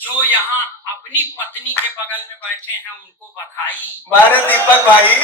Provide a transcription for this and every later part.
जो यहाँ अपनी पत्नी के बगल में बैठे हैं उनको बधाई। मारे दीपक भाई।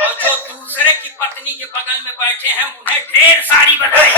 और जो दूसरे की पत्नी के बगल में बैठे हैं उन्हें ढेर सारी बधाई।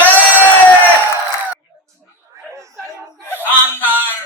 शानदार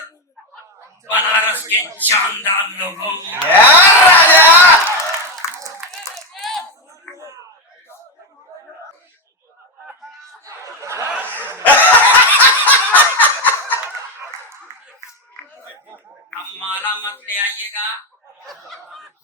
बनारस के जानदार लोगों, राजा अब माला मत ले आइएगा,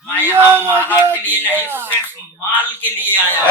मैं यहाँ माला के लिए नहीं सिर्फ माल के लिए आया हूँ।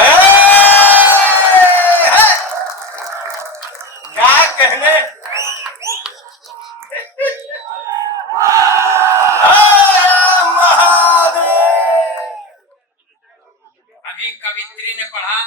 क्या कहने अभी कवित्री ने पढ़ा,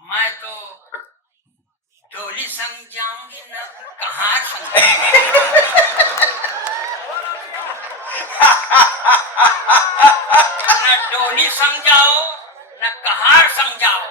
मैं तो डोली संग जाऊंगी न कहार संग न डोली संग जाओ न कहार संग जाओ।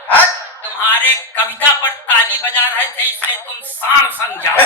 तुम्हारे कविता पर ताली बजा रहे थे इसलिए तुम सांग संग जाओ।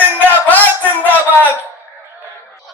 जिंदाबाद जिंदाबाद।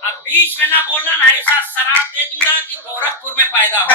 अब बीच में ना बोलना, ना ऐसा शराब दे दूंगा कि गोरखपुर में पैदा हो।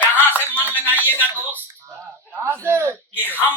यहाँ से मन लगाइएगा दोस्त कि हम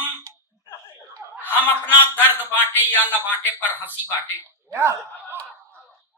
अपना दर्द बांटे या न बांटे पर हंसी बांटे।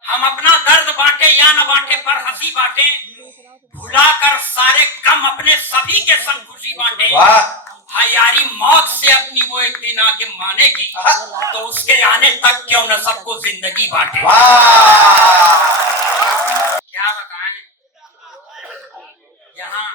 हम अपना दर्द बांटे या न बांटे पर हंसी बांटे, भुलाकर सारे गम अपने सभी के संग खुशी बांटे। यारी मौत से अपनी वो एक दिन आगे मानेगी तो उसके आने तक क्यों न सबको जिंदगी बांटे। क्या बताएं, यहाँ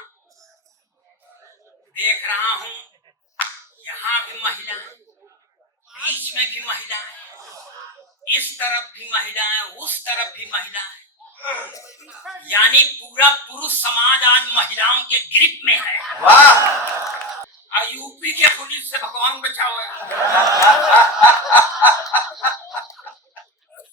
देख रहा हूँ, यहाँ भी महिलाएं, बीच में भी महिलाएं, इस तरफ भी महिलाएं, उस तरफ भी महिलाएं, यानी पूरा पुरुष समाज आज महिलाओं के ग्रिप में है। वाह। यूपी के पुलिस से भगवान बचाओ।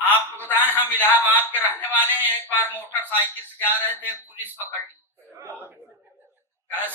आपको बताएं, हम इलाहाबाद के रहने वाले हैं। एक बार मोटरसाइकिल से जा रहे थे, पुलिस पकड़ ली,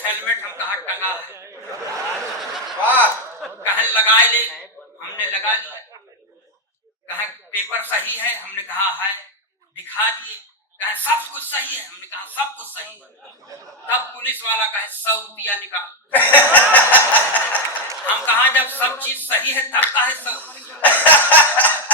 हेलमेट हम कहाँ टंगा है, कहे लगाए ले, हमने लगा लिया। कहा पेपर सही है, हमने कहा है, दिखा दिए। कहे सब कुछ सही है, हमने कहा सब कुछ सही है। तब पुलिस वाला कहे 100 रुपया निकाल। हम कहा जब सब चीज सही है तब कहे 100 रुपया।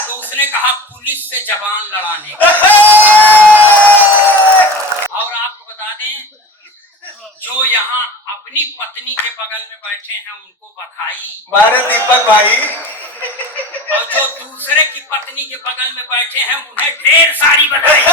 तो उसने कहा पुलिस से जबान लड़ाने का। और आपको बता दें, जो यहाँ अपनी पत्नी के बगल में बैठे हैं उनको बधाई। मारे दीपक भाई। और जो दूसरे की पत्नी के बगल में बैठे हैं उन्हें ढेर सारी बधाई।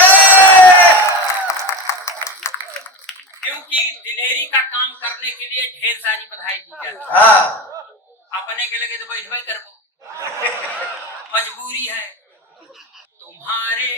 क्योंकि दिलेरी का काम करने के लिए ढेर सारी बधाई दी जाती है। अपने के लगे तो बैठवाई करबो, मजबूरी है। तुम्हारे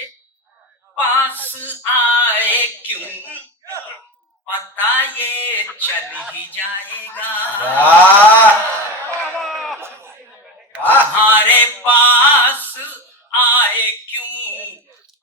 पास आए क्यों पता ये चल ही जाएगा। तुम्हारे पास आए क्यों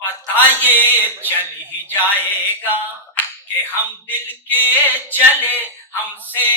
पता ये चल ही जाएगा कि हम दिल के जले हमसे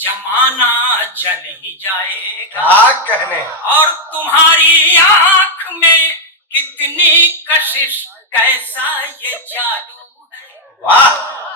जमाना जल ही जाएगा। क्या कहने। और तुम्हारी आंख में कितनी कशिश कैसा ये जादू है। वाह।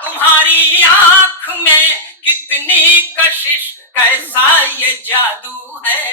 तुम्हारी आंख में कितनी कशिश कैसा ये जादू है।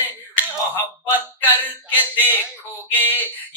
मोहब्बत करके देखोगे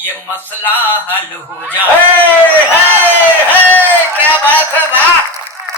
ये मसला हल हो जाए। क्या बात है। वाह।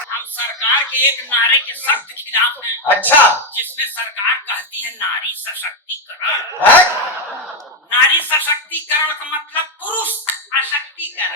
हम सरकार के एक नारे के सख्त खिलाफ हैं। अच्छा। जिसमें सरकार कहती है नारी सशक्तिकरण। है? नारी सशक्तिकरण का मतलब पुरुष अशक्तिकरण।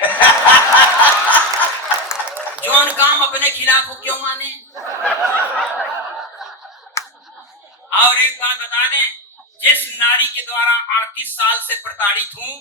जौन काम अपने खिलाफ हो क्यों माने। और एक बात बता दें, जिस नारी के द्वारा 38 साल से प्रताड़ित हूँ,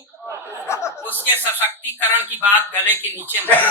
उसके सशक्तिकरण की बात गले के नीचे नहीं।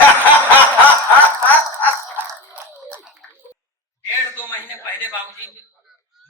1.5-2 महीने पहले बाबूजी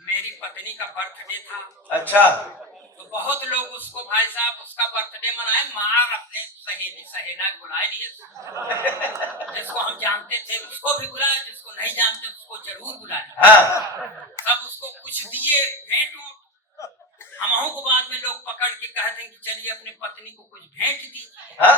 मेरी पत्नी का बर्थडे था। अच्छा। तो बहुत लोग उसको, भाई साहब, उसका बर्थडे मनाए, मार अपने सहेली सहेला बुलाए लिए। जिसको हम जानते थे उसको भी बुलाए, जिसको नहीं जानते उसको जरूर बुलाए। हाँ। सब उसको कुछ दिए, भेंट। हमहू को बाद में लोग पकड़ के कहते हैं कि चलिए अपने पत्नी को कुछ भेंट दीजिए। हाँ?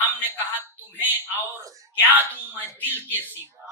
हमने कहा तुम्हें और क्या दूं मैं दिल के सिवा।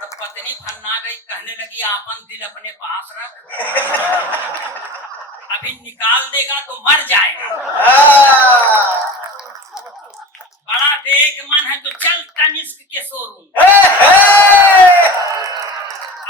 तो पत्नी फन्ना गई, कहने लगी आपन दिल अपने पास रख, अभी निकाल देगा तो मर जाएगा। बड़ा देख मन है तो चल तनिष्क के शोरूम।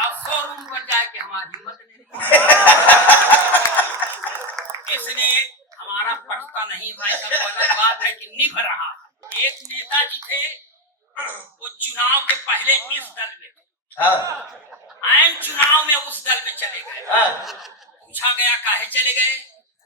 अब शोरूम पर जाके हमारी हिम्मत नहीं। इसलिए हमारा पटता नहीं भाई साहब, अलग बात है कि निभ रहा। एक नेताजी थे, वो चुनाव के पहले इस दल में थे, आयन चुनाव में उस दल में चले गए। पूछा गया काहे चले गए,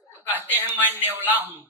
तो कहते हैं मैं नेवला हूँ।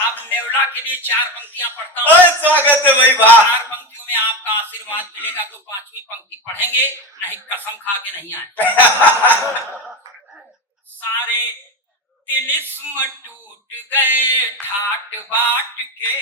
अब नेवला के लिए 4 पंक्तियां पढ़ता हूँ। स्वागत है भाई, वाह। 4 पंक्तियों में आपका आशीर्वाद मिलेगा तो 5वीं पंक्ति पढ़ेंगे, नहीं कसम खा के नहीं आए। सारे तिलिस्म टूट गए ठाट बाट के,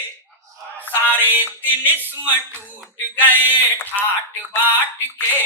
सारे तिलिस्म टूट गए ठाट बाट के,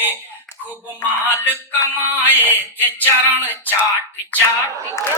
खूब माल कमाए थे चरण चाट चाट के,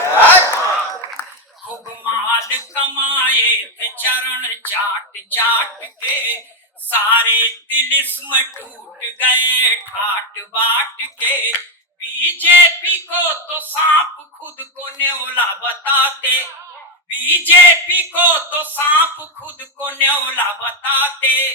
खूब माल कमाए थे चरण चाट चाट के, सारे तिलिस्म टूट गए ठाट बाट के। बीजेपी को तो सांप खुद को न्योला बताते, बीजेपी को तो सांप खुद को न्योला बताते,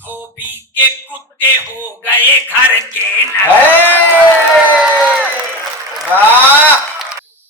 धोबी के कुत्ते हो गए घर के न।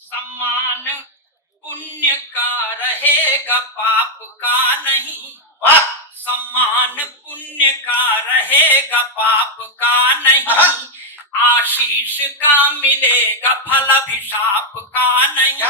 सम्मान पुण्य का रहेगा पाप का नहीं, सम्मान पुण्य का रहेगा पाप का नहीं, आशीष का मिलेगा फल अभिशाप का नहीं,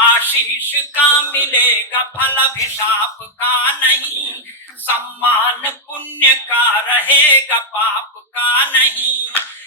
आशीष का मिलेगा फल अभिशाप का नहीं, सम्मान पुण्य का रहेगा पाप का नहीं।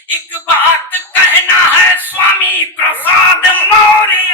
एक बात कहना है स्वामी प्रसाद मौर्य,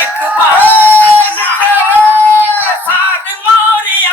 एक बात कहना है प्रसाद मौर्य,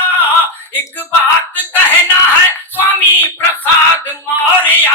एक बात कहना है स्वामी प्रसाद मौर्य,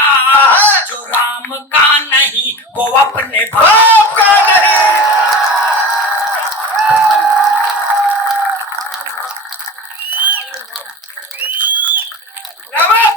जो राम का नहीं वो अपने बाप का नहीं।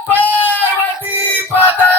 पार्वती पते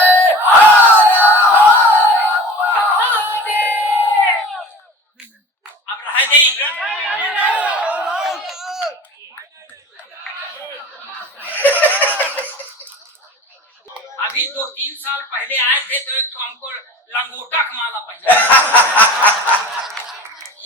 अब रह गई। अभी 2-3 साल पहले आए थे तो एक तो हमको लंगोटा का माला पहना,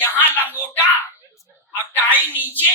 यहाँ लंगोटा और टाई नीचे।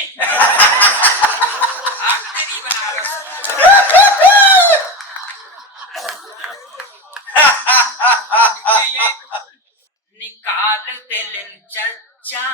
तेरी बनारस निकाल दिल चच्चा,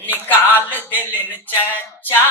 निकाल दिल चच्चा,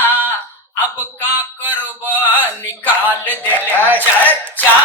अब का करबा निकाल दिल चच्चा,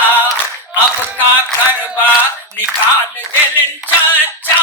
अब का करबा निकाल दिल चच्चा,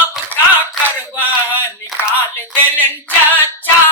अब का करबा निकाल दिल चच्चा,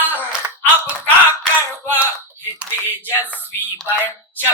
अब का करबा तेजस्वी बच्चा।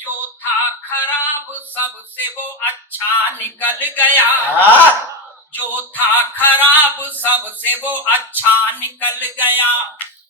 जो था खराब सबसे वो अच्छा निकल गया, जो था खराब सबसे वो अच्छा निकल गया,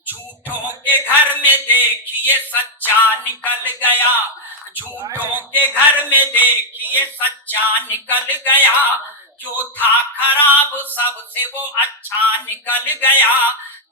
झूठों के घर में देखिए सच्चा निकल गया, झूठों के घर में देखिए सच्चा निकल गया, जो था खराब सबसे वो अच्छा निकल गया।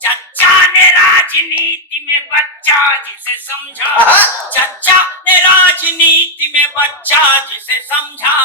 चच्चा ने राजनीति में बच्चा जिसे समझा, चच्चा ने राजनीति में बच्चा जिसे समझा,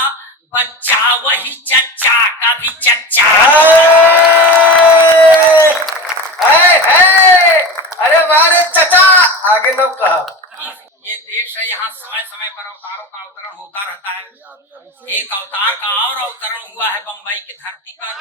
बच्चा वही चच्चा का भी चच्चा। अरे मारे चचा आगे न कहा। ये देश है, यहाँ समय समय पर अवतारों का अवतरण होता रहता है। एक अवतार का और अवतरण हुआ है बंबई की धरती पर,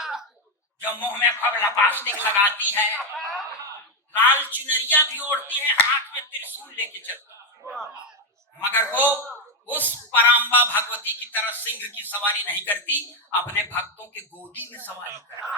जो मुंह में खूब लपास्टिक लगाती है, लाल चुनरिया भी ओढ़ती है, हाथ में त्रिशूल लेके चलती है, मगर वो उस पराम्बा भगवती की तरह सिंह की सवारी नहीं करती, अपने भक्तों के गोदी में सवारी करती।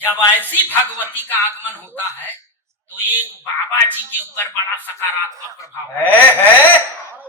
जब ऐसी भगवती का आगमन होता है तो एक बाबा जी के ऊपर बड़ा सकारात्मक प्रभाव है।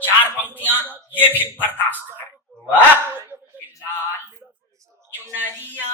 4 पंक्तियां ये भी बर्दाश्त करें। वाह। लाल चुनरिया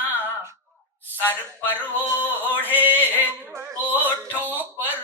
सर पर ओढ़े, ओठों पर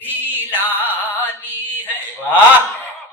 भी लाली है। वाह।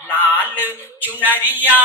लाल चुनरिया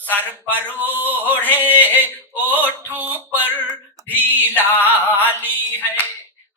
सर पर ओढ़े, ओठों पर भी लाली है।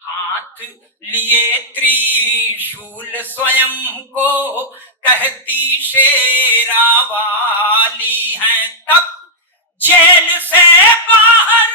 हाथ लिए त्रिशूल स्वयं को कहती शेरा वाली है। तब जेल से बाहर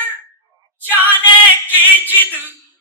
जाने की जिद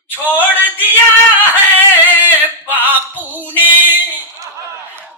छोड़ दिया है बापू ने।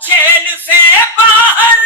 जेल से बाहर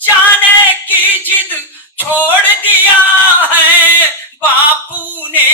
जाने की जिद छोड़ दिया है बापू ने।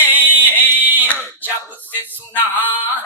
जब से सुना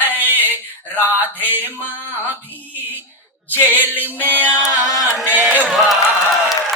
है राधे माँ भी जेल में आने वाली।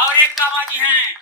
और एक बाबा जी हैं,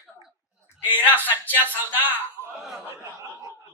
डेरा सच्चा सौदा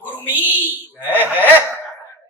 गुरमीत।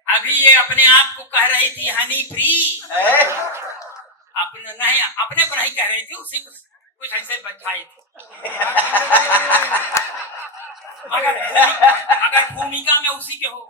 अभी ये अपने आप को कह रही थी हनी फ्री, अपने को नहीं कह रही थी, उसी कुछ ऐसे बैठाए थे। मगर भूमिका में उसी के हो।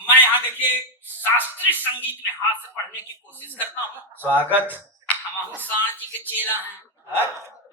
मैं यहाँ देखिए शास्त्रीय संगीत में हाथ से पढ़ने की कोशिश करता हूँ। स्वागत। हम सांड जी के चेला हैं।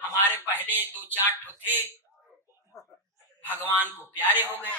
हमारे पहले 2-4 ठो थे, भगवान को प्यारे हो गए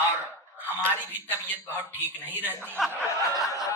और हमारी भी तबीयत बहुत ठीक नहीं रहती।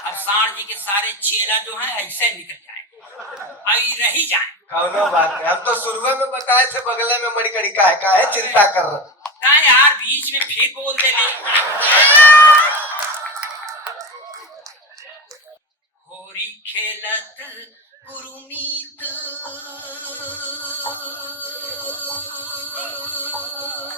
अब सांड जी के सारे चेला जो हैं ऐसे निकल जाए, आई रही जाए। कौनो बात नहीं, हम तो शुरू में बताए थे बगले में मणिकड़ी का है चिंता कर रहा यार, बीच में फिर बोल दे ले। होरी खेलत गुरुमीत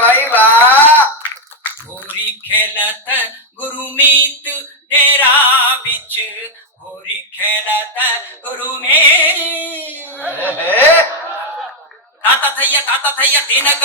भाई वाह। होरी खेलत गुरुमीत डेरा बिच, होरी खेलत गुरुमीत। ताता थैया तिनक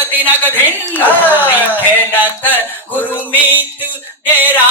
धिन। होरी खेलत गुरुमीत डेरा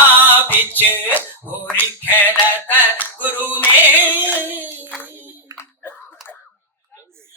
बिच, होरी खेलत गुरुमीत।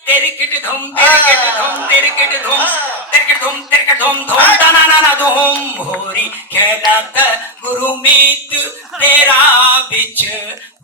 तिरकिट धूम तिरकिट धूम तिरकिट धूम तिरकिट धूम तिरकिट धूम धूम तना ना धूम। होरी खेलत गुरुमीत डेरा बिच,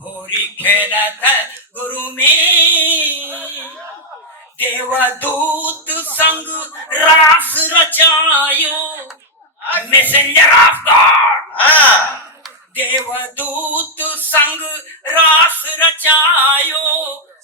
होरी खेलत गुरुमीत। देवदूत संग रास रचायो, मैसेंजर ऑफ गॉड। देवदूत संग रास रचायो,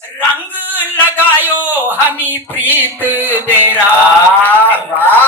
रंग लगायो हनी प्रीत डेरा।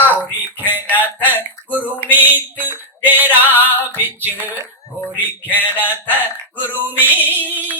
होरी खेलत गुरुमीत डेरा बिच, होरी खेलत गुरुमीत।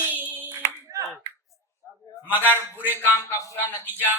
मगर बुरे काम का बुरा नतीजा।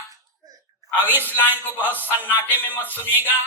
अब इस लाइन को बहुत सन्नाटे में मत सुनिएगा,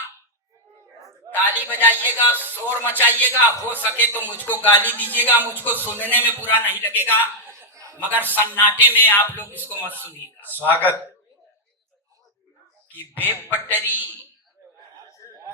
ताली बजाइएगा, शोर मचाइएगा, हो सके तो मुझको गाली दीजिएगा, मुझको सुनने में बुरा नहीं लगेगा, मगर सन्नाटे में आप लोग इसको मत सुनिएगा। स्वागत। कि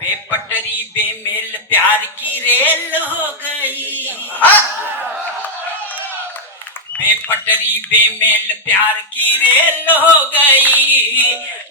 बेपटरी बेमेल प्यार की रेल हो गई। बेपटरी बेमेल प्यार की रेल हो गई,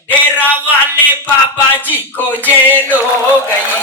डेरा वाले बाबा जी को जेल हो गई।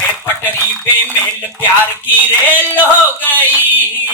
बेपटरी बेमेल प्यार की रेल हो गई,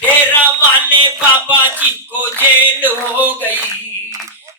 डेरा वाले बाबा जी को जेल हो गई।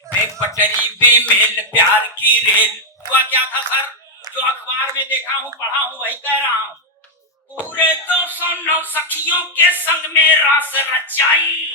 बेपटरी बेमेल प्यार की रेल। हुआ क्या था सर? जो अखबार में देखा हूँ, पढ़ा हूँ, वही कह रहा हूँ। पूरे 209 सखियों के संग में रास रचाई,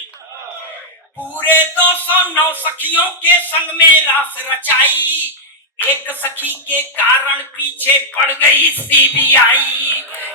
पूरे 209 सखियों के संग में रास रचाई। एक सखी के कारण पीछे पड़ गई सीबीआई,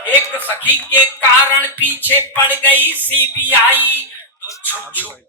एक सखी के कारण पीछे पड़ गई सीबीआई। तो छुप छुप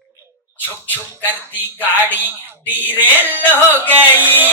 छुप छुप करती गाड़ी डीरेल हो गई,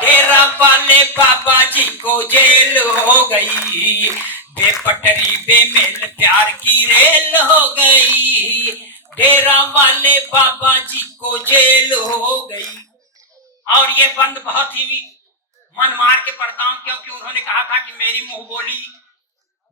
डेरा वाले बाबा जी को जेल हो गई। बेपटरी बेमेल प्यार की रेल हो गई, डेरा वाले बाबा जी को जेल हो गई। और ये बंद बहुत ही मन मार के पढ़ता हूं, क्योंकि उन्होंने कहा था कि मेरी मुंह बोली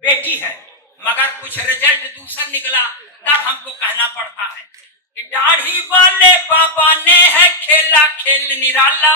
बेटी है, मगर कुछ रिजल्ट दूसरा निकला, तब हमको कहना पड़ता है कि दाढ़ी वाले बाबा ने है खेला खेल निराला,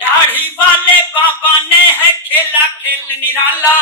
दाढ़ी वाले बाबा ने है खेला खेल निराला।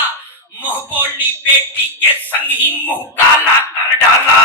मुंह बोली बेटी के संग ही मुंह काला कर डाला,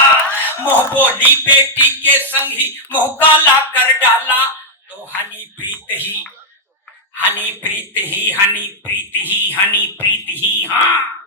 मुंह बोली बेटी के संग ही मुंह काला कर डाला। तो हनी प्रीत ही, हनी प्रीत ही, हनी प्रीत ही, हनी प्रीत ही, हाँ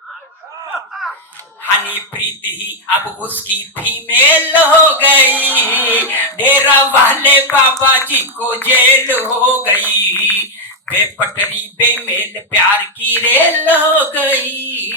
हनी प्रीत ही अब उसकी फीमेल हो गई, डेरा वाले बाबा जी को जेल हो गई। बेपटरी बेमेल प्यार की रेल हो गई,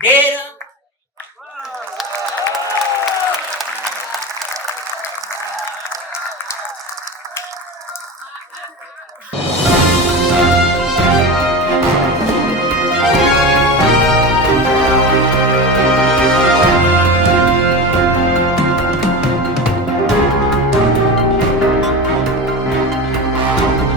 डेरा